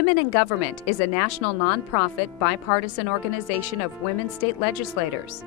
Women in Government is a national nonprofit bipartisan organization of women state legislators.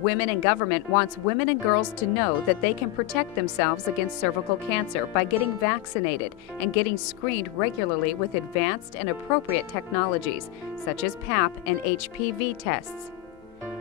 Women in Government wants women and girls to know that they can protect themselves against cervical cancer by getting vaccinated and getting screened regularly with advanced and appropriate technologies such as PAP and HPV tests.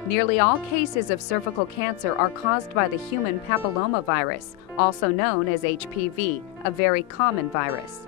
Nearly all cases of cervical cancer are caused by the human papillomavirus, also known as HPV, a very common virus.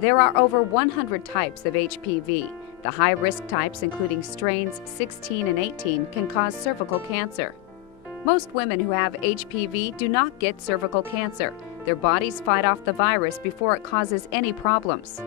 There are over 100 types of HPV. The high-risk types, including strains 16 and 18, can cause cervical cancer. Most women who have HPV do not get cervical cancer. Their bodies fight off the virus before it causes any problems.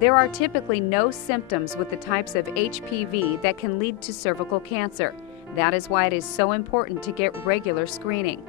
There are typically no symptoms with the types of HPV that can lead to cervical cancer. That is why it is so important to get regular screening.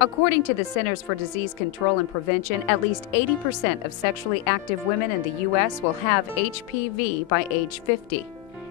According to the Centers for Disease Control and Prevention, at least 80% of sexually active women in the U.S. will have HPV by age 50.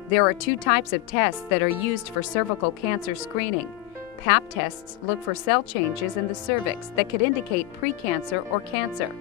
There are two types of tests that are used for cervical cancer screening. PAP tests look for cell changes in the cervix that could indicate precancer or cancer.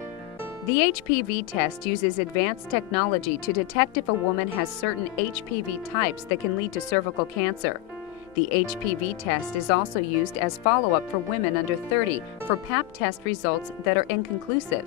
The HPV test uses advanced technology to detect if a woman has certain HPV types that can lead to cervical cancer. The HPV test is also used as follow-up for women under 30 for PAP test results that are inconclusive.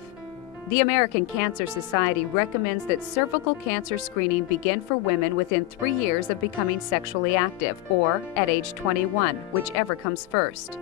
The American Cancer Society recommends that cervical cancer screening begin for women within 3 years of becoming sexually active or at age 21, whichever comes first.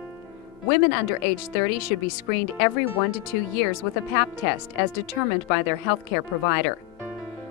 Women under age 30 should be screened every 1 to 2 years with a PAP test as determined by their healthcare provider.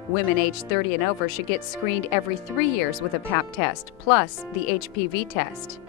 Women aged 30 and over should get screened every 3 years with a PAP test, plus the HPV test.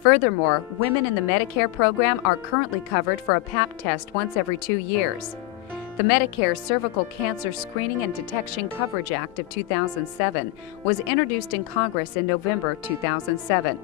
Furthermore, women in the Medicare program are currently covered for a PAP test once every 2 years. The Medicare Cervical Cancer Screening and Detection Coverage Act of 2007 was introduced in Congress in November 2007.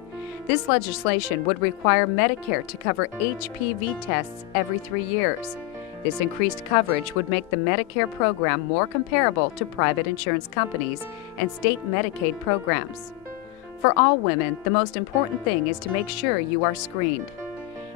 This legislation would require Medicare to cover HPV tests every 3 years. This increased coverage would make the Medicare program more comparable to private insurance companies and state Medicaid programs. For all women, the most important thing is to make sure you are screened.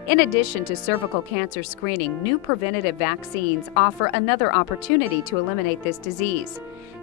In addition to cervical cancer screening, new preventative vaccines offer another opportunity to eliminate this disease.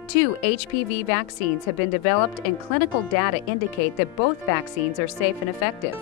2 HPV vaccines have been developed, and clinical data indicate that both vaccines are safe and effective.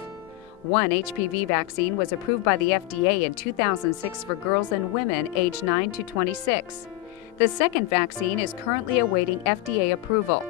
One HPV vaccine was approved by the FDA in 2006 for girls and women aged 9 to 26. The second vaccine is currently awaiting FDA approval.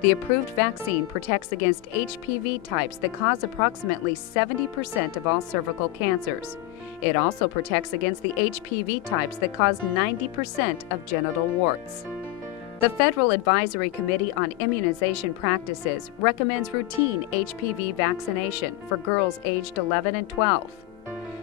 The approved vaccine protects against HPV types that cause approximately 70% of all cervical cancers. It also protects against the HPV types that cause 90% of genital warts. The Federal Advisory Committee on Immunization Practices recommends routine HPV vaccination for girls aged 11 and 12.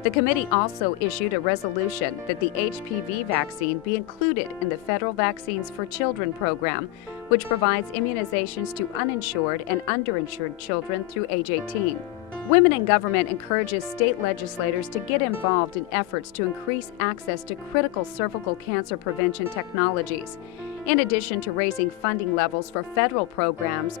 The committee also issued a resolution that the HPV vaccine be included in the Federal Vaccines for Children program, which provides immunizations to uninsured and underinsured children through age 18. Women in Government encourages state legislators to get involved in efforts to increase access to critical cervical cancer prevention technologies. In addition to raising funding levels for federal programs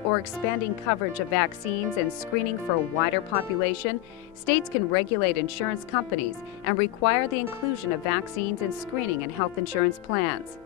or expanding coverage of vaccines and screening for a wider population, states can regulate insurance companies and require the inclusion of vaccines and screening in health insurance plans.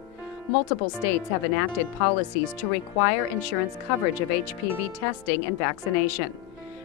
Multiple states have enacted policies to require insurance coverage of HPV testing and vaccination.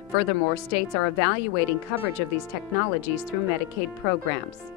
Furthermore, states are evaluating coverage of these technologies through Medicaid programs.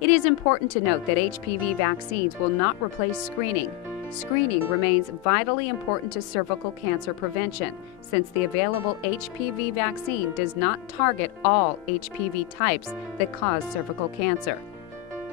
It is important to note that HPV vaccines will not replace screening. Screening remains vitally important to cervical cancer prevention, since the available HPV vaccine does not target all HPV types that cause cervical cancer.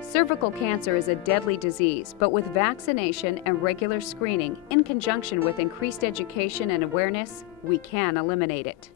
Cervical cancer is a deadly disease, but with vaccination and regular screening, in conjunction with increased education and awareness, we can eliminate it.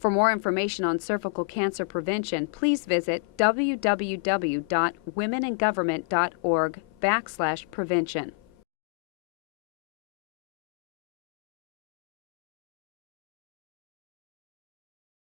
For more information on cervical cancer prevention, please visit www.womeningovernment.org/prevention.